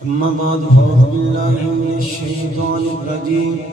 أما بعد فأعوذ بالله من الشيطان الرجيم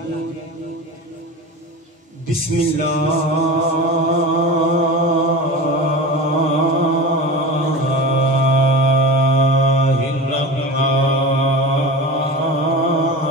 بسم الله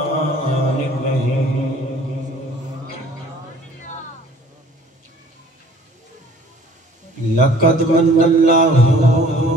الرحمن الرحيم لقد من الله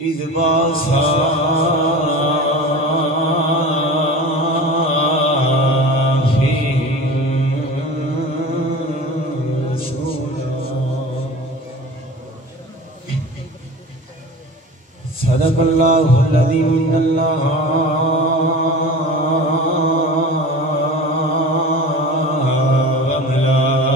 إذ باسا فيهم رسولا صدق الله الذي من الله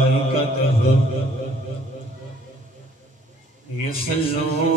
وملائكته يصلون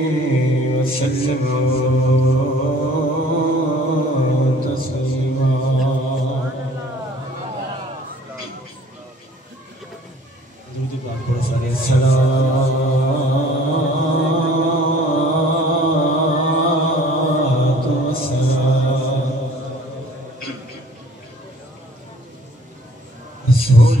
رسول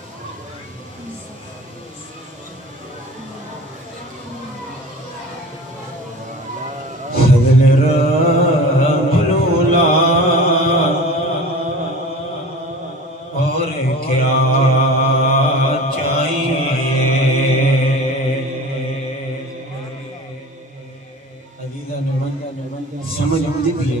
سمجھ آتی بھی ہے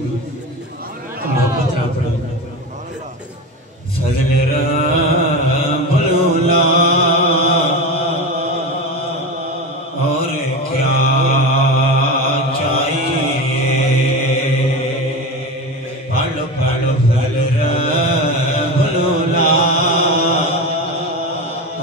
محبت رہا پڑا فضل رب العلا اور کیا چاہیے پڑھو پڑھو فضل رب العلا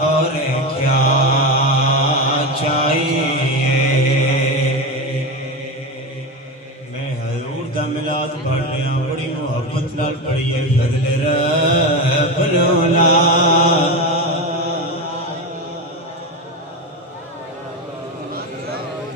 اور کیا چاہیے ملاد پڑھ لیا بڑی محبت نال پڑھی ہے فضل رب العلا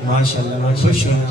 ماشاءاللہ خوش ہوں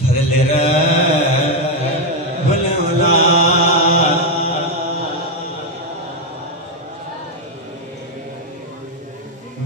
فضل رب العلا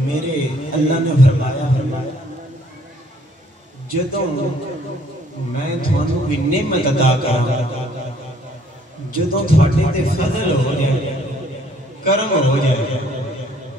میرے اللہ نے فرمایا جدوں میں تھوانوں بھی نعمت عطا کرا جدوں تھوڑے تے فضل ہو جائے کرم ہو جائے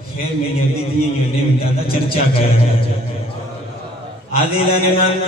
پھر میری دیدیاں یہ نعمتاں دا چرچا کرے عادلہ نے من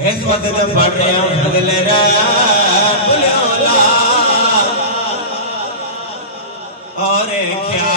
اس وقت دا پڑھ رہا فضل رب العلا اور کیا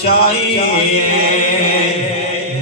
چاہیے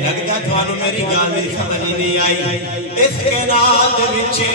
لگتا تھوانو میری گالی سمجھ نہیں آئی اس کے نات بچے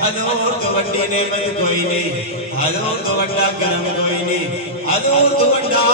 حضور تو وڈی نعمت کوئی نہیں حضور تو وڈا کرم کوئی نہیں حضور تو وڈا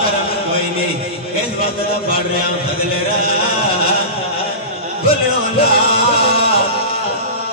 کرم کوئی نہیں اس وقت تو پڑھ رہا ہوں فضل رب العلا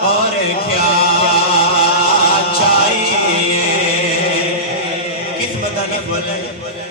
اور کیا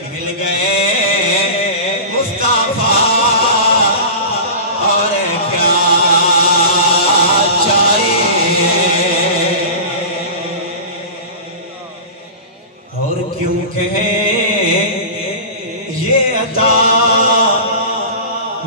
مل گئے مصطفیٰ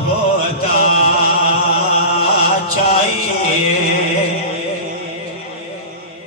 وہ عطا چاہیے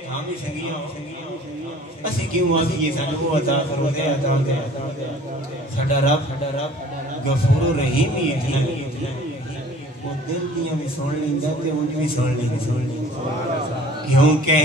ہاں بھی سنگیاں اسی کیوں آگئے سانو وہ عطا کرو دے عطا دے ساڈا رب غفور و رحیم ہی اتنا وہ دل دیاں بھی سن لیندا تے اونج بھی سن لیندا کیونکہ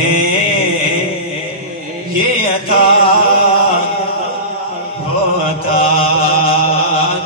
یہ عطا وہ عطا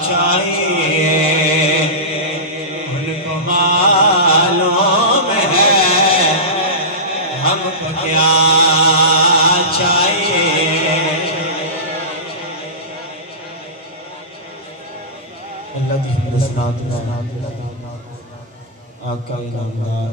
چاہیے ان کو معلوم ہے ہم کو کیا چاہیے اللہ دی حمد و ثنا آقا انعامدار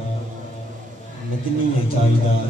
مدنی تاجدار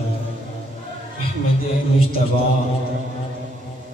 احمد مجتبی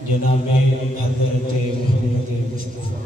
جناب حضرت محمد مصطفیٰ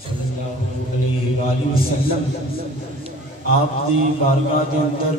صلی اللہ علیہ وآلہ وسلم آپ دی بارگاہ دے اندر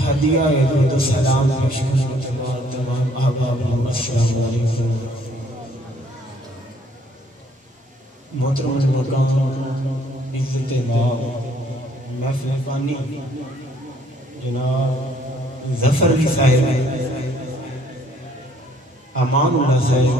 ہدیہ درود و سلام پیش کرنے کے بعد تمام احباب السلام علیکم محترم مقام عزت مآب محفل فانی جناب ظفر علی صاحب امان اللہ صاحب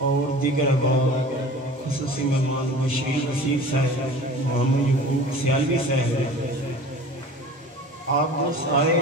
اور دیگر احباب خصوصی مہمان بشیر رفیق صاحب محمد یعقوب سیالوی صاحب آپ بس آئے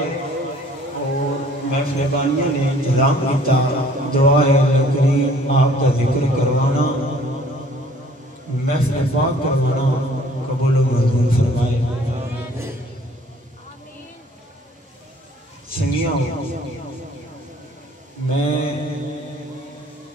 اور محفل بانیہ نے انتظام کیتا دعا ہے اللہ کریم آپ کا ذکر کروانا محفل پاک کروانا قبول و منظور فرمائے سنگیاں میں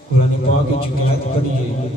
قرآن پاک کی چکایت پڑھیے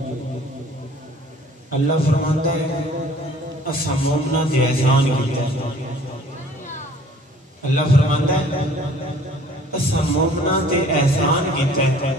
اللہ فرماتا ہے اسا مومنہ دے احسان کیتا اللہ فرماتا ہے اسا مومنہ دے احسان کیتا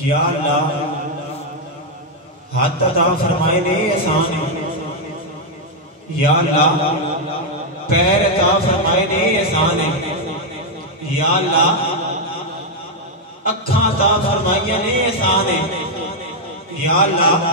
یا اللہ ہاتھ عطا فرمائے نے احسان ہے یا اللہ پیر عطا فرمائے نے احسان ہے یا اللہ اکھاں عطا فرمائے نے احسان ہے یا اللہ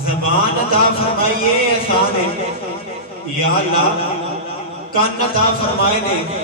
زبان عطا فرمائے احسان ہے یا اللہ کان عطا فرمائے نے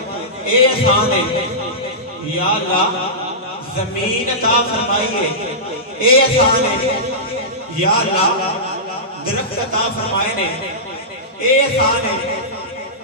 احسان ہے یا اللہ زمین عطا فرمائے احسان ہے یا اللہ درخت عطا فرمائے نے احسان ہے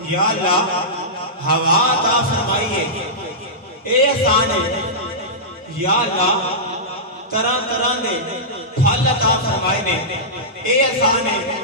یا اللہ ہوا عطا فرمائے احسان ہے یا اللہ طرح طرح دے پھل عطا فرمائے نے احسان ہے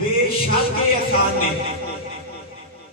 بے شک احسان نے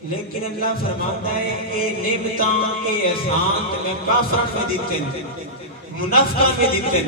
لیکن اللہ فرماتا ہے اے نعمتاں اے احسان تے میں کافراں میں دیتے منافقاں میں دیتے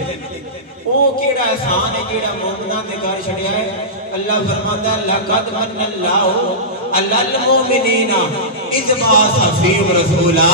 او کیڑا احسان ہے کیڑا مومناں دے گھر چھڑیا ہے اللہ فرماتا ہے لقد من اللہ علی المؤمنین اذ بعث فیہم رسولا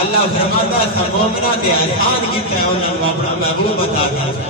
اللہ فرماتا ہے سب مومناں دے احسان کیتا ہے انہاں نوں اپنا محبوب عطا کر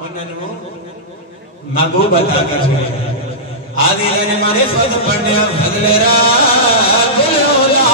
انہاں نوں محبوب عطا کر آدھی لینے مانے سوچ پڑھنے فضل رب العلا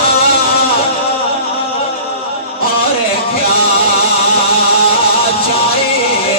اور کیا چاہیے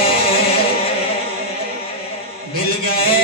مل گئے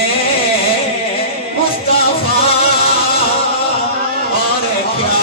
مصطفیٰ اور کیا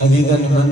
عزیزاً من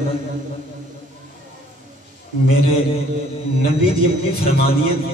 میرے نبی دی اپنی فرمانیت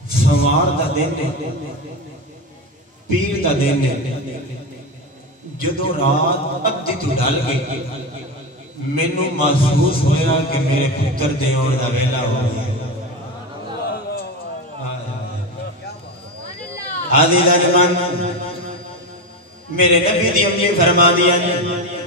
سوار دا دن نے پیر دا دن نے جدو رات ادھی تو ڈال گئی میں نو محسوس ہویا کہ میرے پتر دے اور دا ویلا ہو گیا عزیزاً من میرے نبی دی اپنی فرمانیت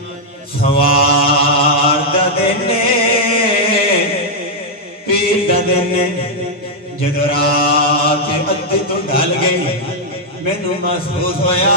سوار دا دینے پیر دا دینے جدو رات ادھی تو ڈال گئی میں نو محسوس ہویا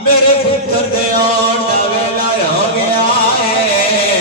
میرے پتر دے اور دا ویلا ہو گیا ہے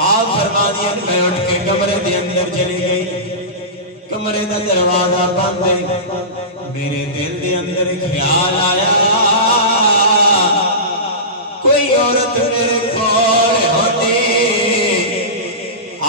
آپ فرمانیاں میں اٹھ کے کمرے دے اندر چلی گئی کمرے دا دروازہ بند ہے میرے دل دے اندر خیال آیا کوئی عورت میرے کول ہوتی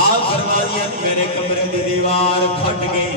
آپ فرمایا میرے کمرے دی دیوار پھٹ گئی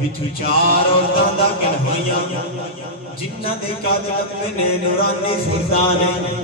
وچوں 4 عورتاں دا گن ہوئیاں جنہ دے قد لمبے نے نورانی سلطان نے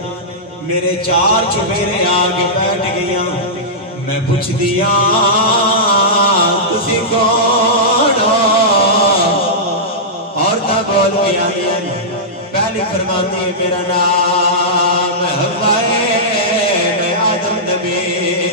میرے 4 چمیرے آگے بیٹھ گئیاں میں پوچھ دیا تسی کون ہو عورتاں بول گیا پہلی فرماتی ہے میرا نام حوا ہے میں آدم نبی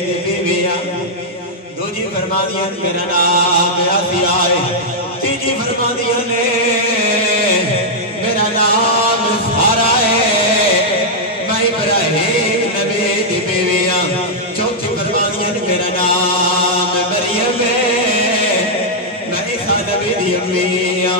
دی بیویاں دوجی فرماتی ہے میرا نام آسیہ ہے تیجی فرماتی ہے میرا نام سارا ہے میں ابراہیم نبی دی بیویاں چوتھی فرماتی ہے میرا نام مریم ہے میں عیسیٰ نبی دی امیاں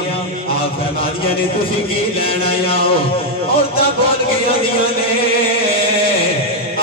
آپ فرماتی ہے تسی کی لینا آؤ عورتاں بول گیا دیا نے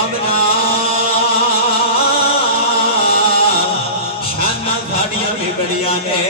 امنا شانہ ساڑیاں بھی بڑیاں نے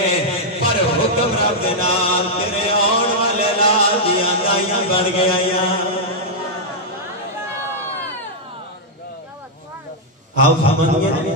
پر حکم رب دے نال تیرے آن والے لال دیاں دائیاں بڑھ گیا آپ فرماتی ہے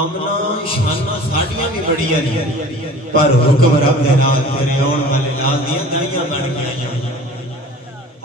آمنا شانہ ساڑیاں بھی بڑیاں نہیں پر حکم رب دے نال تیرے آن والے لال دیاں دائیاں بڑھ گیا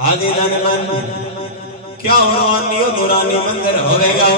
آدھے دن من کیا نورانی و نورانی مندر ہوئے گا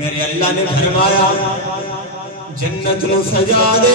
میرے اللہ نے فرمایا جنت نو سجا دے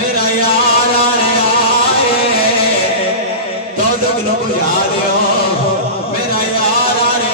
میرا یار آئے دوزخ نو بجھا دے میرا یار آئے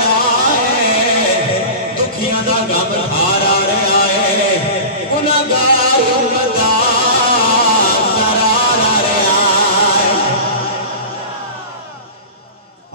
دکھیاں دا غم کھار آئے گناہگار امتار قرار آئے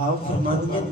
آپ فرماتے ہیں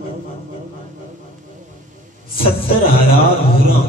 70,000 حوراں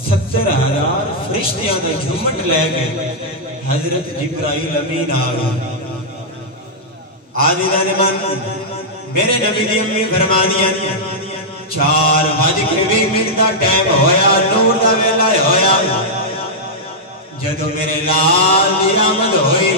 70,000 فرشتیاں دے جھومٹ لے گئے حضرت جبرائیل امین آگا آدھی دن من میرے نبی دی امی فرما دیا 4:20 دا ٹائم ہویا نور دا ویلا ہویا جدو میرے لال دی آمد ہوئی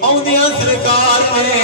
اوندیاں سرکار نے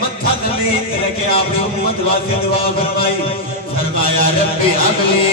متھا زمین لگے اپنی امت واسطے دعا فرمائی فرمایا ربی حبلی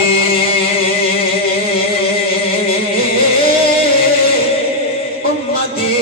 امتی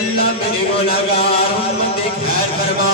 اللہ میرے گناہگار امتی خیر فرما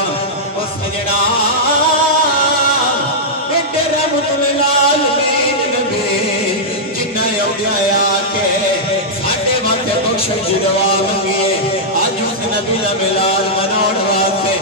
اس سجنا بیٹے رحمت للعالمین نبی جنہ اولیاء کے ساڈے واسطے بخشش دی دعا منگیے اج اس نبی دا ملاد مناؤن واسطے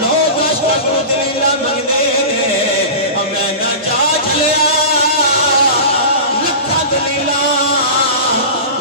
لوگ عشق دلیلہ منگدے نے میں نہ چاچ لیا لکھا دلیلہ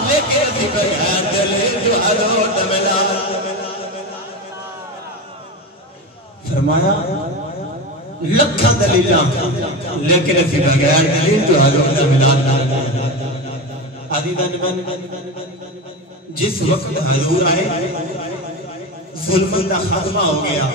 لیکن اسی بغیر دلیل جو حضور دا ملاد فرمایا لکھا دلیلہ لیکن اسی بغیر دلیل جو حضور دا ملاد عدیدن من جس وقت حضور آئے ظلم کا خاتمہ ہو گیا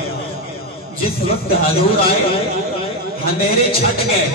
جس وقت حضور آئے اندھیرے چھٹ گئے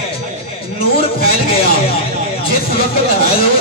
نور پھیل گیا جس وقت حضور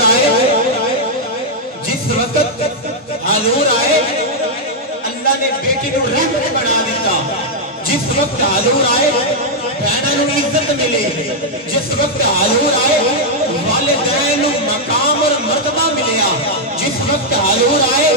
آئے اللہ نے بیٹی کو رحمت بنا دیتا جس وقت حضور آئے بہنوں کو عزت ملی جس وقت حضور آئے والدین مقام اور مرتبہ ملیا جس وقت حضور آئے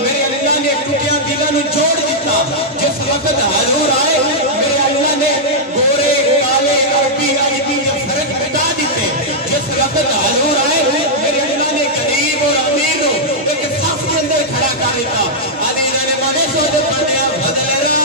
میرے اللہ نے ٹوٹیاں دلوں جوڑ دیتا جس وقت حضور آئے میرے اللہ نے گورے کالے عربی عربی کے فرق مٹا دیتے جس وقت حضور آئے میرے اللہ نے غریب اور امیر کو ایک صف کے اندر کھڑا کر دیتا علی نے مانے سو دے پڑھنے بدل رہا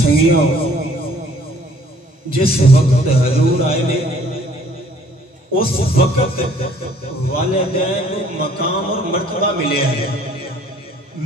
سنگیوں جس وقت حضور آئے نے اس وقت والدین مقام اور مرتبہ ملے ہیں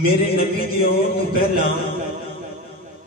میرے نبی دیوں تو پہلا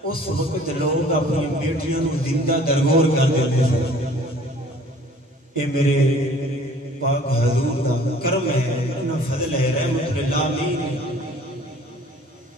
اس وقت لوگ اپنی بیٹیوں کو زندہ درگور کر دیتے ہیں یہ میرے پاک حضور دا کرم ہے انہا فضل ہے رحمت للعالمین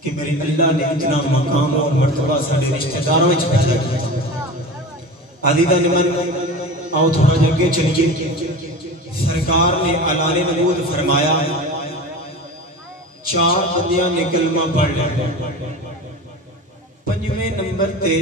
کہ میرے اللہ نے اتنا مقام اور مرتبہ سارے رشتہ داروں میں پیدا کیا۔ عزیزہ نمن آؤ تھوڑا جگہ چلیے، سرکار نے اعلان نبوت فرمایا 4 بندیاں نے کلمہ پڑھ لیا، 5ویں نمبر تے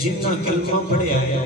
جنہ کلمہ پڑھیا ہے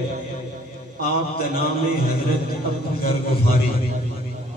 آپ دا نام ہے حضرت ابو ذر غفاری۔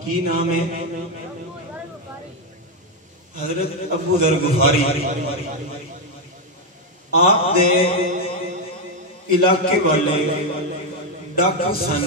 کی نام ہے؟ حضرت ابو ذر غفاری۔ آپ دے علاقے والے ڈاکو سن،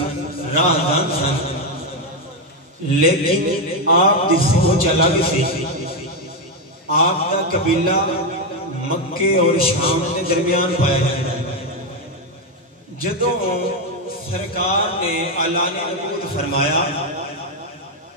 راہدان سن، لیکن آپ دی سوچ الگ سی۔ آپ دا قبیلہ مکے اور شام کے درمیان پایا جاتا ہے۔ جدوں سرکار نے اعلان نبوت فرمایا،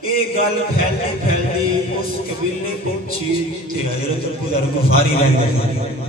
ایک گل پھیلتی پھیلتی اس قبیلے پہنچی تے حضرت ابو ذر غفاری رہندے سن۔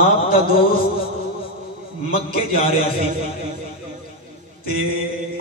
آپ دا دوست مکے جا رہا سی تے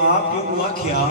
آپ نے آکھیا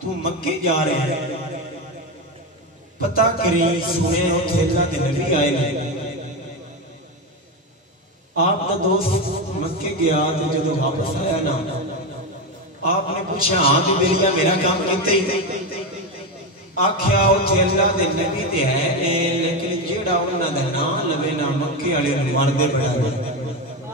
تو مکے جا رہے ہیں، پتہ کری سنے اتھے اللہ دے نبی آئے نے۔ آپ دا دوست مکے گیا تو جدو واپس آیا نا، آپ نے پوچھا ہاں تو بلیا میرا کام کیتے ہی آکھیا اتھے اللہ دے نبی تے ہے، لیکن جیڑا انہاں دا نام لوے نا مکے والے مردے بڑا نے،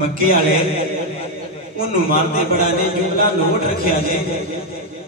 مکے والے انہوں مردے بڑا نے۔ جملہ نوٹ رکھیا جے،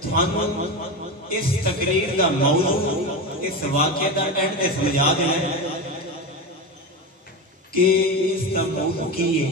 تھانوں اس تقریر دا موضوع اس واقعہ دا اینڈ تے سمجھا دینا کہ اس دا موضوع کی ہے۔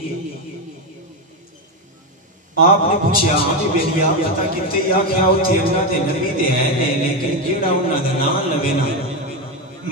آپ نے پوچھا ہاں بھی بلیا پتہ کتے یا کیا اتھے اللہ دے نبی دے ہیں، لیکن جیڑا انہاں دا نام لوے نا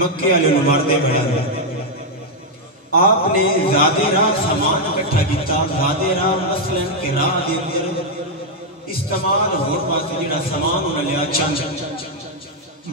مکے والے نوں مردے بڑا نے۔ آپ نے زیادہ راہ سامان اکٹھا کیتا، زیادہ راہ مثلاً کہ راہ دے اندر استعمال ہون واسطے جڑا سامان انہاں لیا چند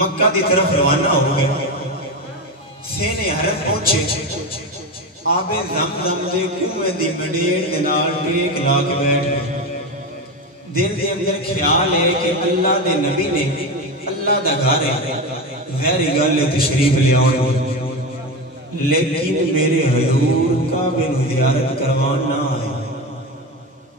مکہ دی طرف روانہ ہو گئے۔ سینے حرم پہنچے، آب زمزم دے کنویں دی منڈیڑ دے نال ٹیک لا کے بیٹھ گئے۔ دل دے اندر خیال ہے کہ اللہ دے نبی نے اللہ دا گھر ہے، ظاہری گل ہے تشریف لے آؤں، لیکن میرے حضور کعبے نوں زیارت کروان نہ آئے۔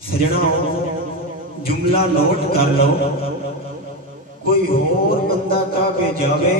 سجنا جملہ نوٹ کر لو، کوئی اور بندہ کعبے جاوے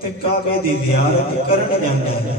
تے کعبے دی زیارت کرن جاندا ہے،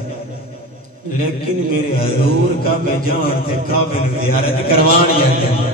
لیکن میرے حضور کعبے جان تے کعبے نوں زیارت کروان جاندے ہیں۔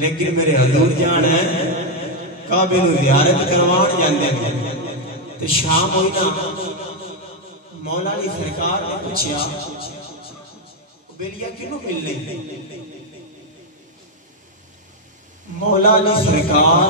لیکن میرے حضور جان ہے کعبے نوں زیارت کروان جاندے ہیں۔ تے شام ہوئی نا، مولا علی سرکار نے پوچھا بیلیا کیوں ملنے؟ مولا علی سرکار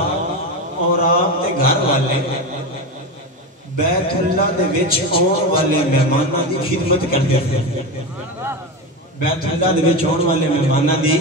اور آپ دے گھر والے بیت اللہ دے وچ آن والے مہماناں دی خدمت کردے تھے۔ بیت اللہ دے وچ آن والے مہماناں دی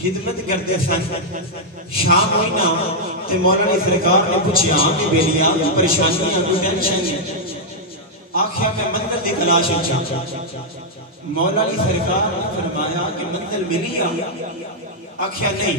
خدمت کردے سن۔ شام ہوئی نا تے مولا علی سرکار نے پوچھا کہ بیلیا پریشانیاں کوئی ٹینشن نہیں؟ آخیا میں منزل دی تلاش اچھا۔ مولا علی سرکار نے فرمایا کہ منزل ملی آ؟ آخیا نہیں۔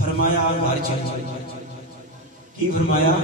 فرمایا گھر چلیے۔ کی فرمایا؟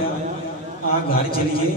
گھر چلیے۔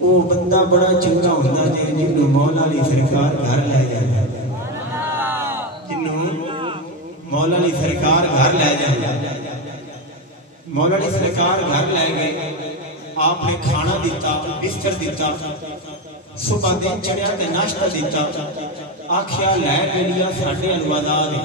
وہ بندہ بڑا چنگا ہوتا ہے جنہوں مولا علی سرکار گھر لے جائے، جنہوں مولا علی سرکار گھر لے جائے۔ مولا علی سرکار گھر لے گئے، آپ نے کھانا دیتا، بستر دیتا، صبح دن چڑھیا تے ناشتہ دیتا۔ آکھیا لے گلیا ساڈے الوادہ دے۔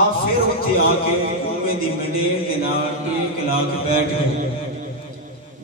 آپ پھر ہوتے آکے کنویں دی منڈیڑ دے نال ٹیک لا کے بیٹھ گئے۔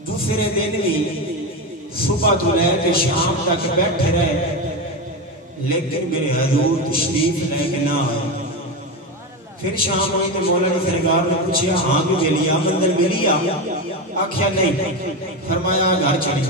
دوسرے دن بھی صبح تو لے کے شام تک بیٹھے رہے، لیکن میرے حضور تشریف لے کے نہ آئے۔ پھر شام ہوئی تو مولا علی سرکار نے پوچھا ہاں بھی ملیا منزل ملی آ؟ آکھیا نہیں۔ فرمایا گھر چلی۔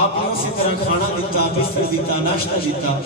آپ نے اسی طرح کھانا دیتا، بستر دیتا، ناشتہ دیتا۔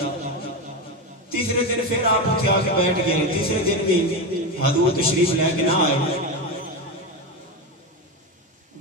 تیسرے دن پھر آپ اتھے آ کے بیٹھ گئے۔ تیسرے دن بھی حضور تشریف لے کے نہ آئے۔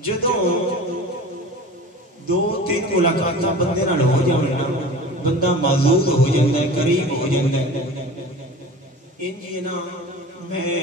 جدوں 2-3 ملاقاتاں بندے نال ہو جانا، بندہ معذور ہو جاتا ہے، قریب ہو جاتا ہے۔ انجی نا میں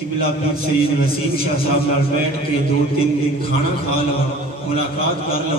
قبلہ پیر سید وسیم شاہ صاحب نال بیٹھ کے 2-3 دن کھانا کھا لو ملاقات کر لو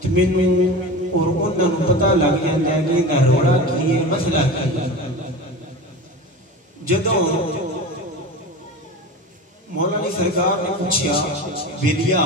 تو مینوں اور انہاں نوں پتہ لگ جاندا ہے کہ دا روڑا کی ہے مسئلہ کی ہے جدوں مولا علی سرکار نے پوچھا بیدیا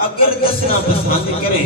اگر دسنا پسند کرے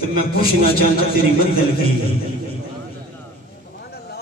تو میں پوچھنا چاہتا تیری منزل کی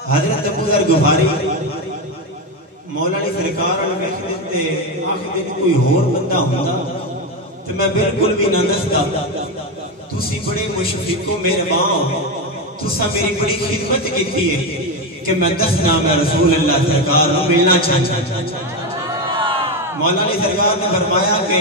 حضرت ابو ذر غفاری مولا علی سرکار نے کہتے آخر کوئی اور بندہ ہوتا تو میں بالکل بھی نہ دستا تسی بڑے مشفق و مہربان ہو تسا میری بڑی خدمت کی ہے کہ میں دسنا میں رسول اللہ سرکار کو ملنا چاہتا مولا علی سرکار نے فرمایا کہ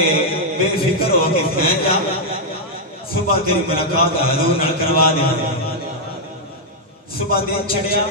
بے فکر ہو کے سہن جا صبح تیری ملاقات حضور نال کروا دے صبح دن چڑھیا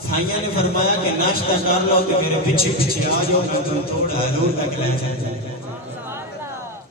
سائیاں نے فرمایا کہ ناشتہ کر لو تو میرے پیچھے پیچھے آ جاؤ میں تم توڑ حضور تک لے جاتا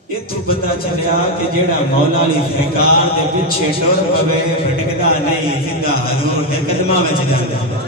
یہ تو پتہ چلیا کہ جیڑا مولا علی سرکار دے پیچھے ٹر پوے پھٹکدا نہیں زندہ حضور دے قدماں وچ جاندا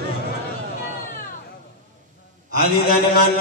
علی دا نمان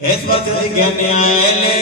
اس وقت دی کہنے آئے لے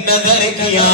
نظر کیا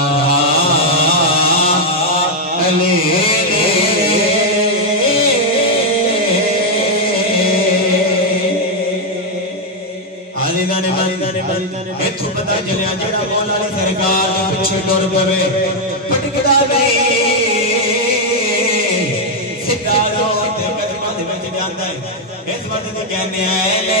کہنے آئے لے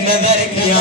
نظر کیا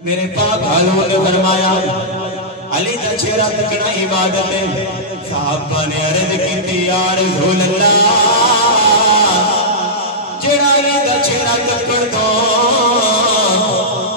میرے پاک حضور نے فرمایا علی دا چہرہ تکنا عبادت ہے صحابہ نے عرض کی یا رسول اللہ جڑا علی دا چہرہ تکڑ دو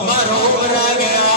محروم رہ گیا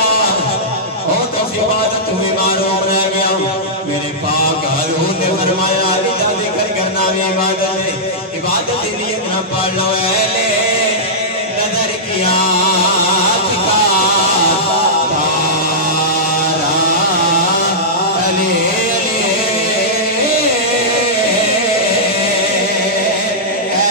او تو عبادت ہوئی محروم رہ گیا میرے پاک حضور نے فرمایا علی دا ذکر کرنا بھی عبادت ہے عبادت نیت نہ پڑھ لو اہلے نظر کیا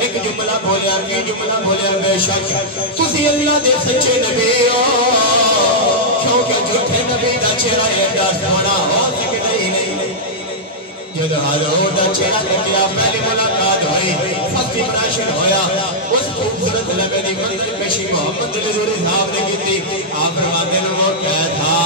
ایک جملہ بولیا کی جملہ بولیا بے شک تسی اللہ دے سچے نبی ہو کیونکہ جھوٹے نبی دا چہرہ ایڈا سونا ہو سکتا ہی نہیں جد حضور دا چہرہ دیکھیا پہلی ملاقات ہوئی فصل مناشر ہویا اس خوبصورت لبے دی منظر پیشی محمد لذوری صاحب نے کی تھی آپ فرماتے نے وہ کہتا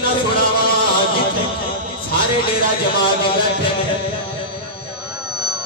نہ سناوا جتھے سارے ڈیرا جما کے بیٹھے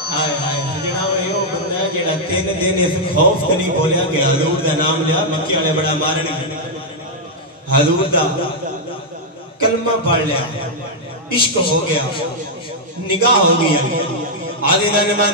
ہائے ہائے جڑا وہ بندہ ہے جڑا 3 دن اس خوف تے نہیں بولیا کہ حضور دا نام لیا مکے والے بڑا مارن گے حضور دا کلمہ پڑھ لیا عشق ہو گیا نگاہ ہو گیا آدھے دن من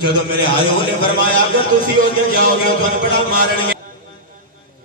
جدو میرے حضور نے فرمایا اگر تسی ادھر جاؤ گے تو بڑا مارن گے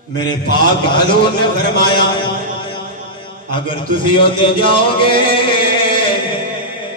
میرے پاک حضور نے فرمایا اگر تسی ادھر جاؤ گے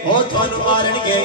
وہ تھانو مارن گے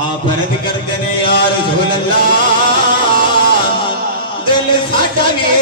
آپ عرض کرتے نے یا رسول اللہ دل ساٹا گے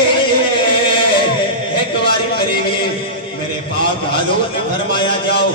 ایک باری میری گے میرے پاک حضور نے فرمایا جاؤ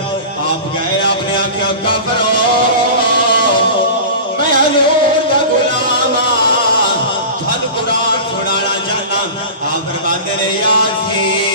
آپ گئے آپ نے آکھیا کافرو میں حضور دا غلام تھانو قرآن سنانا چاہنا آپ فرماندے نے یاسین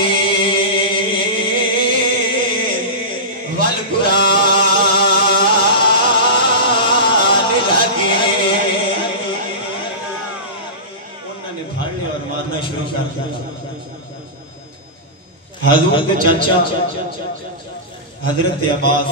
والقرآن لگے انہوں نے پھاڑ لیا اور مارنا شروع کر دیا حضور کے چچا حضرت عباس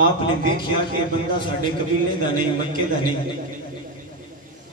آپ نے دیکھیا کہ بندہ ساڑھے قبیلے دا نہیں مکے دا نہیں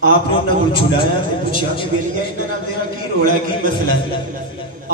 آپ نے انہوں کو چھڑایا تو پوچھا کہ بیلیا انہوں تیرا کی روڑا کی مسئلہ ہے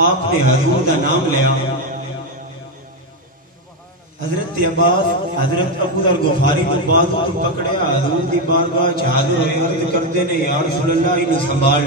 آپ نے حضور دا نام لیا حضرت عباس حضرت ابو ذر غفاری تو باتوں تو پکڑیا حضور دی بارگاہ حاضر ہوئے عرض کرتے نے یا رسول اللہ انہوں سنبھال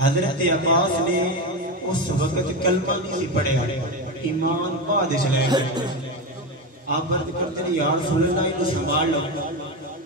حضرت عباس نے اس وقت کلمہ نہیں سی پڑھے ایمان بعد چلے گئے آپ عرض کرتے ہیں یا رسول اللہ انہوں سنبھال لو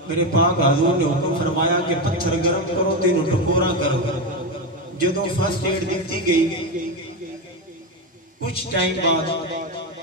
میرے پاک حضور نے حکم فرمایا کہ پتھر گرم کرو تینوں ٹکورا کرو جدوں فرسٹ ایڈ دیتی گئی کچھ ٹائم بعد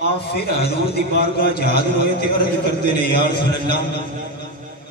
آپ پھر حضور دی بارگاہ حاضر ہوئے تھے عرض کرتے ہیں یا رسول اللہ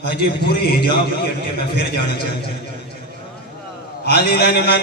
حجی پوری حجاب کی ہٹے میں پھر جانا چاہتا ہوں عالیدان من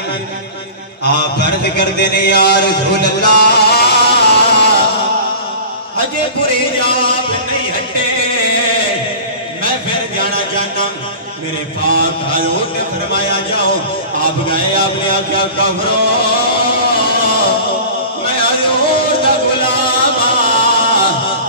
آپ عرض کرتے ہیں یا رسول اللہ حجی پوری حجاب نہیں ہٹے میں پھر جانا چاہتا ہوں میرے پاک حضور نے فرمایا جاؤ آپ گئے آپ نے آکھیا کافرو میں حضور دا غلام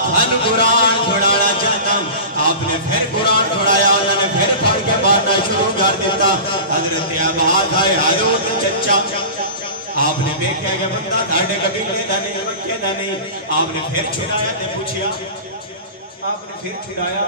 تھانو قرآن چھڑانا چاہتا ہوں آپ نے پھر قرآن چھڑایا انہوں نے پھر پڑھ کے مارنا شروع کر دیتا حضرت عباس آئے حضور نے چچا آپ نے دیکھا کہ بندہ ساڑھے قبیلے دا نہیں مکے دا نہیں آپ نے پھر چھڑایا نے پوچھیا آپ نے پھر چھڑایا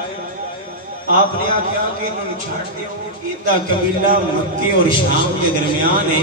آپ نے آکھیا کہ انہوں نے چھاڑ دیا اتنا قبیلہ مکے اور شام کے درمیان ہے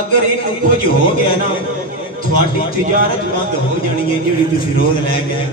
اگر انہوں کچھ ہو گیا نا تھوڑی تجارت بند ہو جانی ہے جڑی تسی روز لے گئے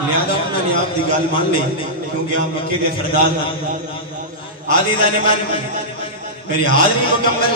لہذا انہوں نے آپ دی گل مان لیں کیونکہ آپ مکے دے سردار تھا آدھی دانے مان میری حاضری مکمل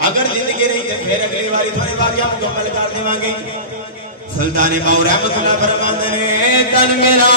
اگر زندگی رہی تو پھر اگلی باری تھوڑی واقعہ مکمل کر دے مانگی سلطان باو رحمت اللہ فرماندے نے تن میرا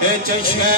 اے چشمہ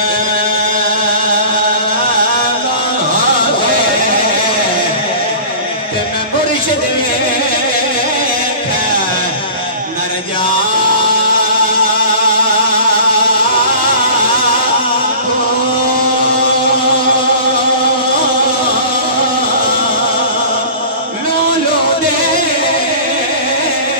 تے میں مرشد میں نر جا Oh